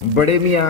बडे मिया,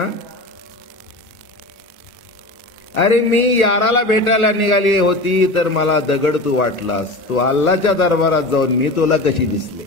अरे मी याराला भेटायला निघाली होती तर मला दगड तू वाटलास, तू अल्लाच्या दरबारात जाऊन मी तुला कशी दिसले.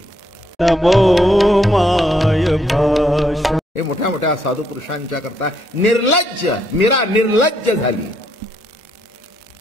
नमो माय भाषा. हे मोठ्या मोठ्या साधू पुरुषांच्या करता निर्लज्ज, मीरा निर्लज्ज झाली,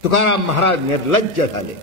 तुकाराम महाराज निर्लज्ज झाले.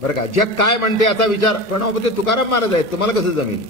बरं का, जग काय म्हणते याचा विचार पण ते तुकाराम महाराज आहेत, तुम्हाला कसं जमेल?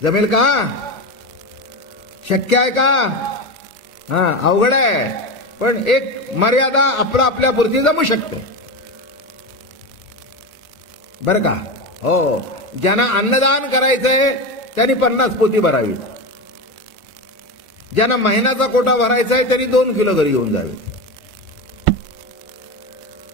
जमेल का? शक्य आहे का? अवघड आहे. पण एक मर्यादा आपल्या पुरती जमू शकते, बरं का. हो, ज्यांना अन्नदान करायचंय त्यांनी 50 पोती भरावी, ज्यांना महिन्याचा कोटा भरायचा आहे त्यांनी 2 किलो घरी घेऊन जावे.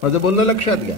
माझं बोलणं लक्षात घ्या.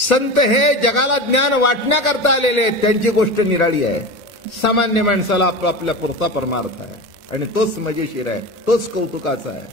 संत हे जगाला ज्ञान वाटण्याकरता आलेले आहेत, त्यांची गोष्ट निराळी आहे. सामान्य माणसाला आपल्या पुरता परमार्थ आहे आणि तोच मजेशीर आहे, तोच कौतुकाचा आहे.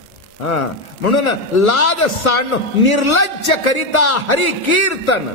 म्हणून लाज सांड निर्लज्ज करिता हरी कीर्तन,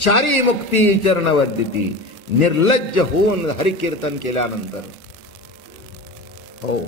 चारी मुक्ती चरणवद्दिती. निर्लज्ज होऊन हरिकीर्तन केल्यानंतर हो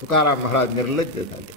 तुकाराम महाराज निर्लज्ज झाले.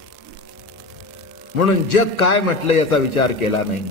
म्हणून जग काय म्हटलं याचा विचार केला नाही.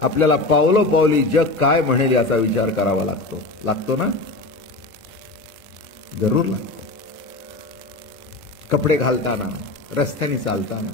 आपल्याला पावलोपावली जग काय म्हणेल याचा विचार करावा लागतो ना, जरूर लागतो. कपडे घालताना, रस्त्याने चालताना,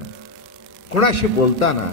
कोणाशी बोलताना,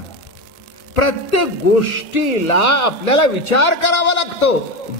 प्रत्येक गोष्टीला आपल्याला विचार करावा लागतो.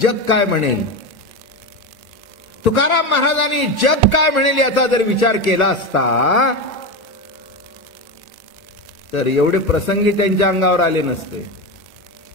जग काय म्हणेल, तुकाराम महाराजांनी जग काय म्हणेल याचा जर विचार केला असता तर एवढे प्रसंगी त्यांच्या अंगावर आले नसते.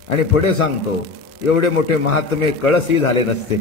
आणि पुढे सांगतो, एवढे मोठे महात्मे कळसही झाले नसते.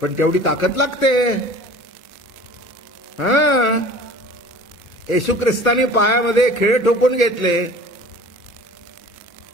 पण तेवढी ताकद लागते. येशू ख्रिस्ताने पायामध्ये खिळे ठोकून घेतले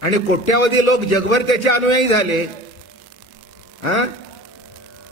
आणि कोट्यावधी लोक जगभर त्याचे अनुयायी झाले.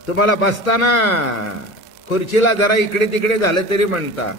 तुम्हाला बसताना खुर्चीला जरा इकडे तिकडे झालं तरी म्हणता,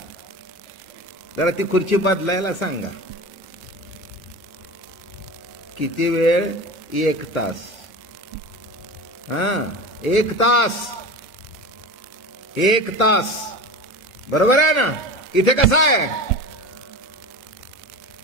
जरा ती खुर्ची बदलायला सांगा. किती वेळ? 1 तास. 1 तास, 1 तास. बरोबर आहे ना? इथे कसं आहे?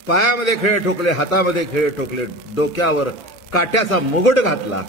पायामध्ये खिळे ठोकले, हातामध्ये खिळे ठोकले, डोक्यावर काट्याचा मुकुट घातला.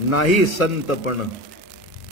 नाही संतपण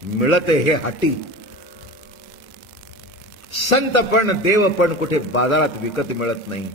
मिळते हे हाटी. संतपण, देवपण कुठे बाजारात विकत मिळत नाही.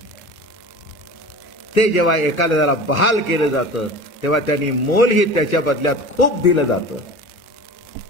ते जेव्हा एखाद्याला बहाल केलं जातं तेव्हा त्यांनी मोलही त्याच्या बदल्यात खूप दिलं जातं.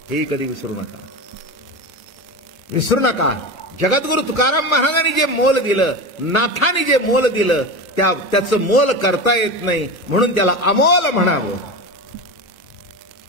हेही कधी विसरू नका, विसरू नका. जगद्गुरु तुकाराम महाराजांनी जे मोल दिलं, नाथांनी जे मोल दिलं, त्याचं मोल करता येत नाही. म्हणून त्याला अमोल म्हणावं,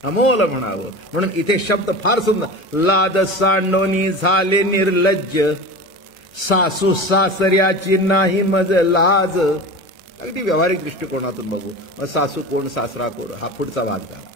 अमोल म्हणावं. म्हणून इथे शब्द फार सुंदर. लाद सांडोनी झाले निर्लज्ज, सासू सासऱ्याची नाही मज लाज. अगदी व्यावहारिक दृष्टिकोनातून बघू, सासू कोण सासरा कोण हा पुढचा भाग झाला.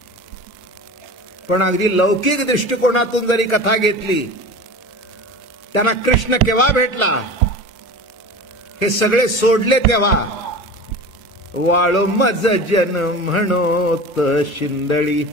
पण अगदी लौकिक दृष्टिकोनातून जरी कथा घेतली, त्यांना कृष्ण केव्हा भेटला, हे सगळे सोडले तेव्हा. वाळू मज जन म्हणोत शिंदळी,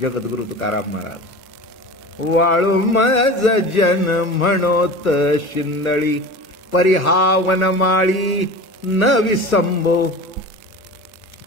जगद्गुरु तुकाराम महाराज. वाळू मज जन म्हणोत शिंदळी, परिहा वनमाळी न विसंबो.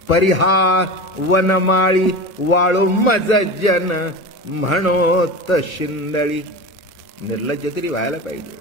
परिहा वनमाळी वाळू मज जन म्हणोत शिंदळी. निर्लज्ज तरी व्हायला पाहिजे.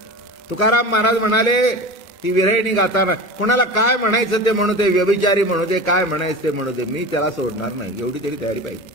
तुकाराम महाराज म्हणाले, ती विरहिणी गाताना कोणाला काय म्हणायचं ते म्हणू दे, व्यभिचारी म्हणू दे, काय म्हणायचं ते म्हणू दे, मी त्याला सोडणार नाही. एवढी तरी तयारी पाहिजे.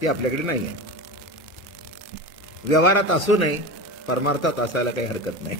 ती आपल्याकडे नाही आहे. व्यवहारात असू नये, परमार्थात असायला काही हरकत नाही.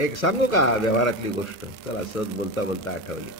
एक सांगू का व्यवहारातली गोष्ट? चला सहज बोलता बोलता आठवली.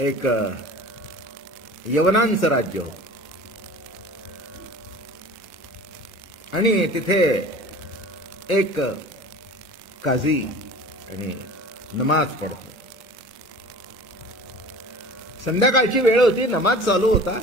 एक यवनांचं राज्य होतं आणि तिथे एक काझी आणि नमाज पढतो. संध्याकाळची वेळ होती, नमाज चालू होता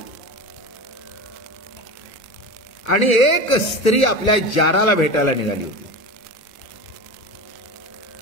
आणि एक स्त्री आपल्या जाराला भेटायला निघाली होती.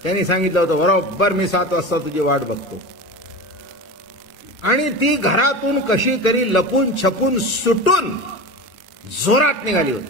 त्यांनी सांगितलं होतं बरोबर मी 7 वाजता तुझी वाट बघतो. आणि ती घरातून कशी तरी लपून छपून सुटून जोरात निघाली होती.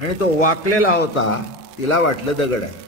आणि तो वाकलेला होता, तिला वाटलं दगड आहे.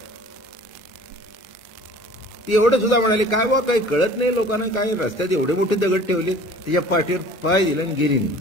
ती एवढं सुद्धा म्हणाली काय बा काही कळत नाही लोकांना, काय रस्त्यात एवढे मोठे दगड ठेवले. तिच्या पाठीवर पाय दिला आणि गेली नाही.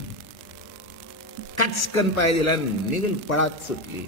कचकन पाय दिला निघून पळात सुटली.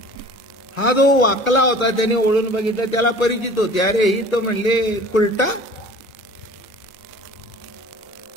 हा जो वाकला होता त्याने ओळून बघितलं, त्याला परिचित होती. अरे ही तो म्हणले कुलटा,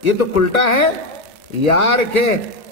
ये तो कुलटा है यार के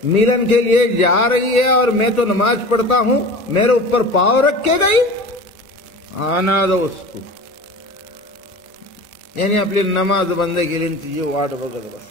मिलन के लिए जा रही है और मैं तो नमाज पढ़ता हूं, मेरे ऊपर पाव रख के गई. आना दो उसको. यानी आपली नमाज बंद केली आणि तिची वाट बघत बस.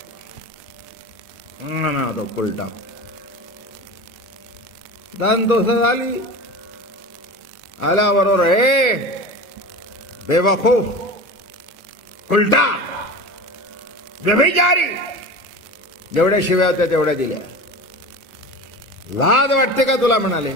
आना दो कुलटा. दानदोष झाली. आल्याबरोबर हे बेवकूफ, कुलटा, व्यभिचारी, जेवढ्या शिव्या होत्या तेवढ्या दिल्या. लाज वाटते का तुला म्हणाले.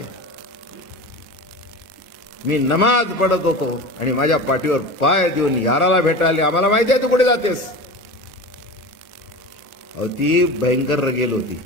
मी नमाज पडत होतो आणि माझ्या पाठीवर पाय देऊन याराला भेटायला आम्हाला माहिती आहे तू कुठे जातेस. अहो ती भयंकर रगेल होती.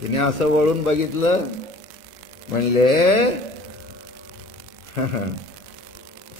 तिने असं वळून बघितलं, म्हणले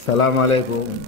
सलाम अलैकुम.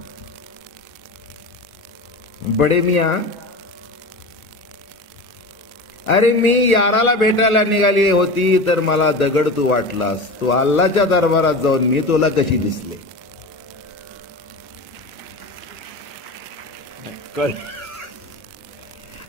बडे मिया, अरे मी याराला भेटायला निघाली होती तर मला दगड तू वाटलास. तू अल्लाच्या दरबारात जाऊन मी तुला कशी दिसले.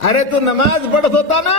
अरे तू नमाज पढत होता ना,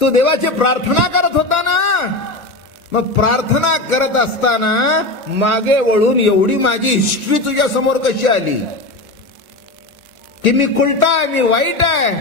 तू देवाची प्रार्थना करत होता ना. मग प्रार्थना करत असताना मागे वळून एवढी माझी हिस्ट्री तुझ्या समोर कशी आली की मी कुलटा आहे, मी वाईट आहे.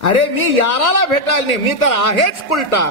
अरे मी याराला भेटायला नाही, मी तर आहेच कुलटा,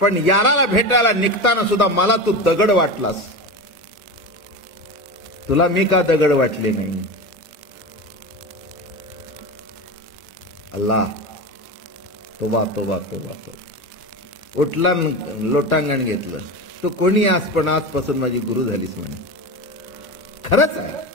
पण याराला भेटायला निघताना सुद्धा मला तू दगड वाटलास. तुला मी का दगड वाटले नाही. अल्लाह तोबा तोबा तोबा तोबा. उठला लोटांगण घेतलं. तू कोणी आज पण आजपासून माझी गुरु झालीस म्हणे. खरंच आहे.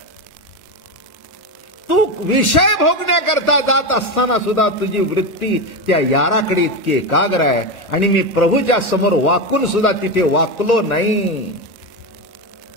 तू विषय भोगण्याकरता जात असताना सुद्धा तुझी वृत्ती त्या याराकडे इतकी एकाग्र आहे. आणि मी प्रभूच्या समोर वाकून सुद्धा तिथे वाकलो नाही.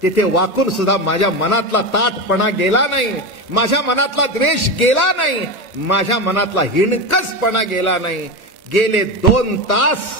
तिथे वाकून सुद्धा माझ्या मनातला ताठपणा गेला नाही, माझ्या मनातला द्वेष गेला नाही, माझ्या मनातला हिणकसपणा गेला नाही. गेले 2 तास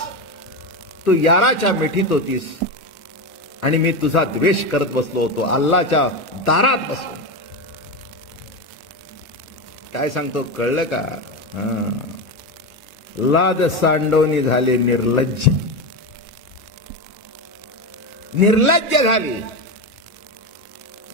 तू याराच्या मिठीत होतीस आणि मी तुझा द्वेष करत बसलो होतो अल्लाच्या दारात बसलो. काय सांगतो कळलं का. लाज सांडवणी झाले निर्लज्ज. निर्लज्ज झाली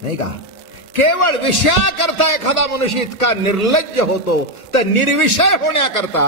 नाही का. केवळ विषयाकरता एखादा मनुष्य इतका निर्लज्ज होतो तर निर्विषय होण्याकरता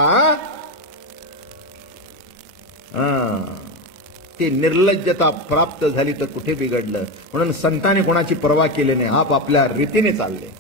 ती निर्लज्जता प्राप्त झाली तर कुठे बिघडलं. म्हणून संतांनी कोणाची पर्वा केली नाही, आपापल्या रीतीने चालले.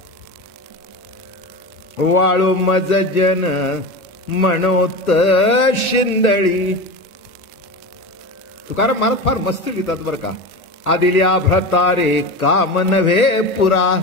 वाळू मज जन म्हणोत शिंदळी. तुकाराम महाराज फार मस्त लिहितात बरं का. आदिल्या भ्रतारे काम नव्हे पुरा,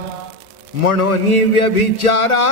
म्हणून व्यभिचारा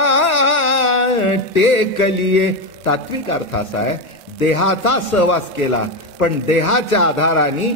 टेकलिये. तात्विक अर्थ असा आहे देहाचा सहवास केला पण देहाच्या आधाराने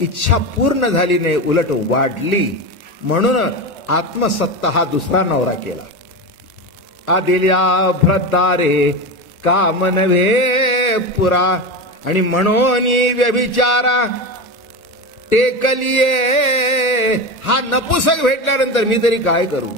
इच्छा पूर्ण झाली नाही, उलट वाढली. म्हणून आत्मसत्ता हा दुसरा नवरा केला. आदिल्या भ्रतारे काम नव्हे पुरा आणि म्हणून व्यभिचारा टेकलिये. हा नपुसक भेटल्यानंतर मी तरी काय करू.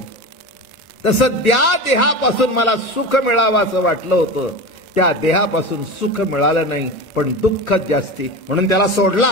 तसं त्या देहापासून मला सुख मिळावं असं वाटलं होतं, त्या देहापासून सुख मिळालं नाही पण दुःखच जास्ती. म्हणून त्याला सोडला,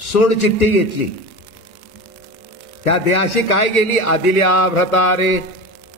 सोड चिठ्ठी घेतली. त्या देहाशी काय गेली. आदिल्या भ्रतारे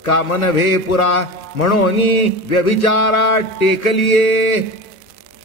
कामन भे पुरा म्हणून व्यभिचारा टेकलिये.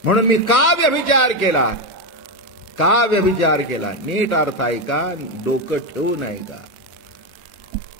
म्हणून मी का व्यभिचार केला. का व्यभिचार केला नीट अर्थ आहे का, डोकं ठेवून आहे का.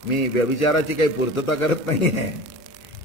मी व्यभिचाराची काही पूर्तता करत नाही आहे.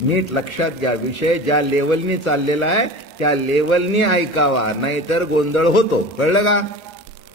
नीट लक्षात घ्या. विषय ज्या लेवलनी चाललेला आहे त्या लेवलनी ऐकावा, नाहीतर गोंधळ होतो. कळलं का.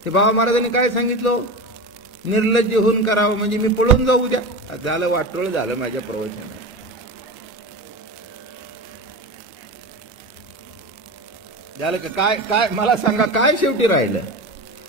ते बाबा महाराजांनी काय सांगितलं, निर्लज्ज होऊन करावं म्हणजे मी पळून जाऊ द्या. झालं वाटोळ झालं माझ्या प्रवचनात. झालं का काय काय मला सांगा काय शेवटी राहिलं.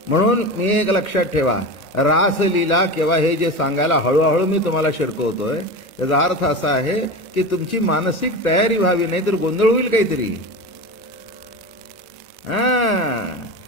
म्हणून मी एक लक्षात ठेवा, रासलीला किंवा हे जे सांगायला हळूहळू मी तुम्हाला शिरकवतोय त्याचा अर्थ असा आहे की तुमची मानसिक तयारी व्हावी, नाहीतर गोंधळ होईल काहीतरी.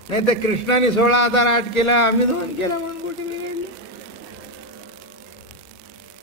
नाही तर कृष्णाने 16,008 केला, आम्ही 2 केला म्हणून गोटी बिघडली,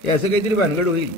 हे असं काहीतरी भानगड होईल.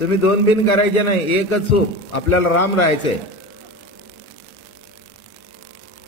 तुम्ही 2 बिन करायचे नाही, एकच होत. आपल्याला राम राहायचंय,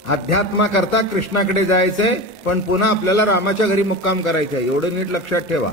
अध्यात्मा करता कृष्णाकडे जायचंय, पण पुन्हा आपल्याला रामाच्या घरी मुक्काम करायचंय. एवढं नीट लक्षात ठेवा.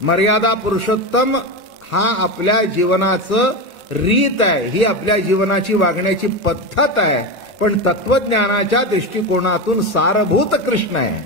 मर्यादा पुरुषोत्तम हा आपल्या जीवनाचं रीत आहे, ही आपल्या जीवनाची वागण्याची पद्धत आहे, पण तत्वज्ञानाच्या दृष्टिकोनातून सारभूत कृष्ण आहे.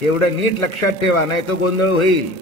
एवढं नीट लक्षात ठेवा, नाही तर गोंधळ होईल.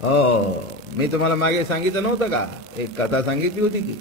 हो, मी तुम्हाला मागे सांगितलं नव्हतं का, एक कथा सांगितली होती की,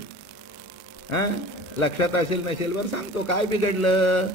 लक्षात असेल नसेल बरं सांगतो. काय बिघडलं,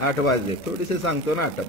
8 वाजले, थोडीसे सांगतो ना आटप.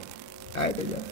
काय त्याच्यात,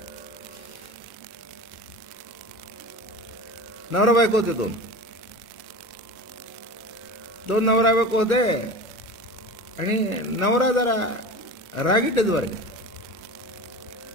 नवरा बायको होते, 2 नवरा बायको होते. आणि नवरा जरा रागीटच वर्ग,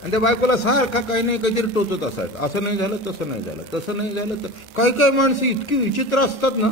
आणि त्या बायकोला सारखा काही नाही काहीतरी टोचत असायचं. असं नाही झालं, तसं नाही झालं, तसं नाही झालं. तर काही काही माणसं इतकी विचित्र असतात ना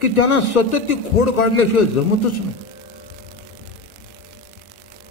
की त्यांना सतत ती खोड काढल्याशिवाय जमतच नाही.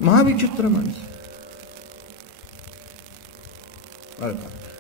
महाविचित्र माणसं.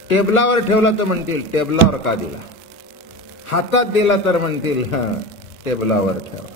टेबलावर ठेवला तर म्हणतील टेबलावर का दिला, हातात दिला तर म्हणतील टेबलावर ठेवा,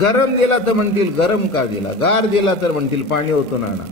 गरम दिला तर म्हणतील गरम का दिला, गार दिला तर म्हणतील पाणी ओतून आणा.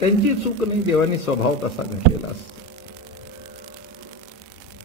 त्यांची चूक नाही, देवानी स्वभाव तसा घडलेला असतो.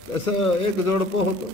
तसं एक जोडपं होतं,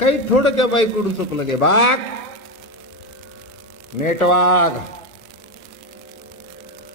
काही थोडं त्या बाईकडून चुकलं गे, बाग नेट वाघ,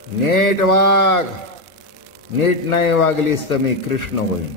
नेट वाघ, नीट नाही वागलीस तर मी कृष्ण होईन.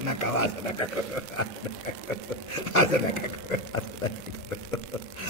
नका असं नका करू, असं नका करू.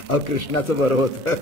अहो कृष्णाचं बरं होतं.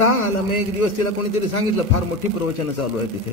आला मग एक दिवस तिला कोणीतरी सांगितलं, फार मोठी प्रवचनं चालू आहे तिथे.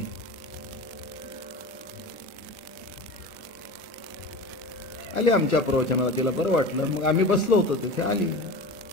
आली आमच्या प्रवचनाला, तिला बरं वाटलं. मग आम्ही बसलो होतो तिथे, आली.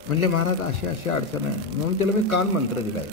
म्हणले महाराज अशी अशी अडचण आहे. म्हणून तिला मी कान मंत्र दिलाय.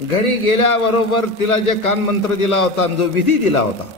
घरी गेल्याबरोबर तिला जे कान मंत्र दिला होता, जो विधी दिला होता,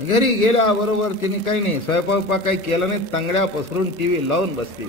घरी गेल्याबरोबर तिने काही नाही, स्वयंपाक काही केला नाही, तांगड्या पसरून टीव्ही लावून बसली.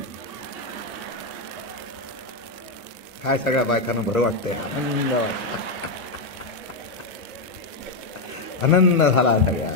काय सगळ्या बायकांना बरं वाटतंय, आनंद वाटत, आनंद झाला सगळ्या.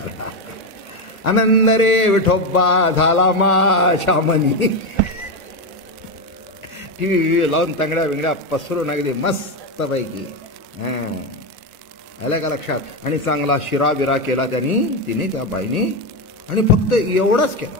आनंद रे विठोबा झाला माझ्या मनी. टीव्ही लावून तांगड्या बिंगड्या पसरून अगदी मस्त पैकी. आल्या का लक्षात. आणि चांगला शिरा बिरा केला त्यांनी, तिने त्या बाईने, आणि फक्त एवढाच केला.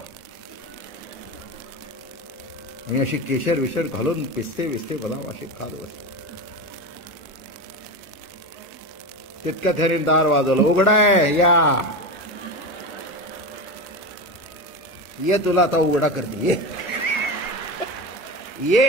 आणि अशी केशर विशर घालून पिस्ते विस्ते बदाम असे खात बसले. तितक्या थेरीन दार वाजवलं, उघडाय या, ये तुला आता उघडा करते, ये ये,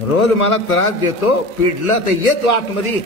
रोज मला त्रास देतो, पिडला तर ये तू आतमध्ये,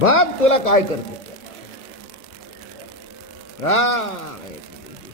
बघ तुला काय करते.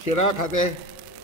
शिरा खाते,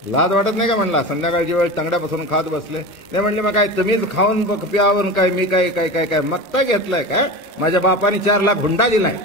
लाज वाटत नाही का म्हणला. संध्याकाळची वेळ तांगड्यापासून खात बसले. नाही म्हणले मग काय तुम्हीच खाऊन बघ प्यावून काय मी काय काय काय काय मत्ता घेतलाय काय, माझ्या बापाने 4 लाख हुंडा दिलाय.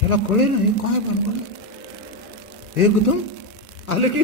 त्याला कळेल नाही काय बनवलं. एकदम आलं की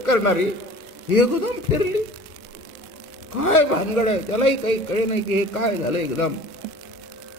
करणारी एकदम फिरली. काय भानगड आहे, त्यालाही काही कळे नाही की हे काय झालं. एकदम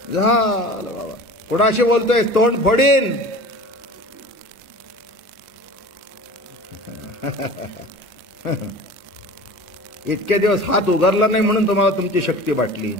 झालं बाबा. कुणाशी बोलतोय, तोंड फोडीन. इतके दिवस हात उगारला नाही म्हणून तुम्हाला तुमची शक्ती वाटली.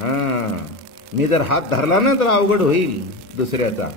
मी जर हात धरला ना तर अवघड होईल दुसऱ्याचा.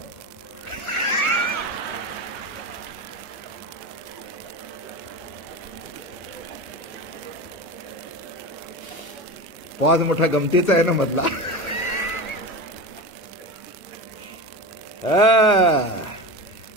पॉज मोठा गमतीचा आहे ना मधला.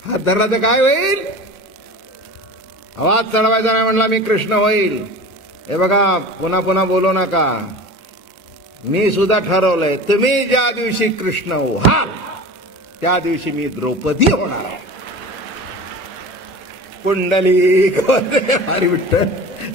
हात धरला तर काय होईल? आवाज चढवायचा नाही म्हणला मी कृष्ण होईल. हे बघा पुन्हा पुन्हा बोलू नका. मी सुद्धा ठरवलंय तुम्ही ज्या दिवशी कृष्ण व्हाल त्या दिवशी मी द्रौपदी होणार. पुंडलिक हरी विठ्ठल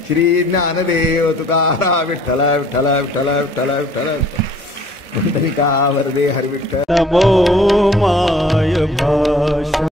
श्री ज्ञानदेव तुकाराम विठ्ठल विठ्ठल विठ्ठल विठ्ठल विठ्ठल पुंडलिका वरदे हरी विठ्ठल. नमो माय भाषा.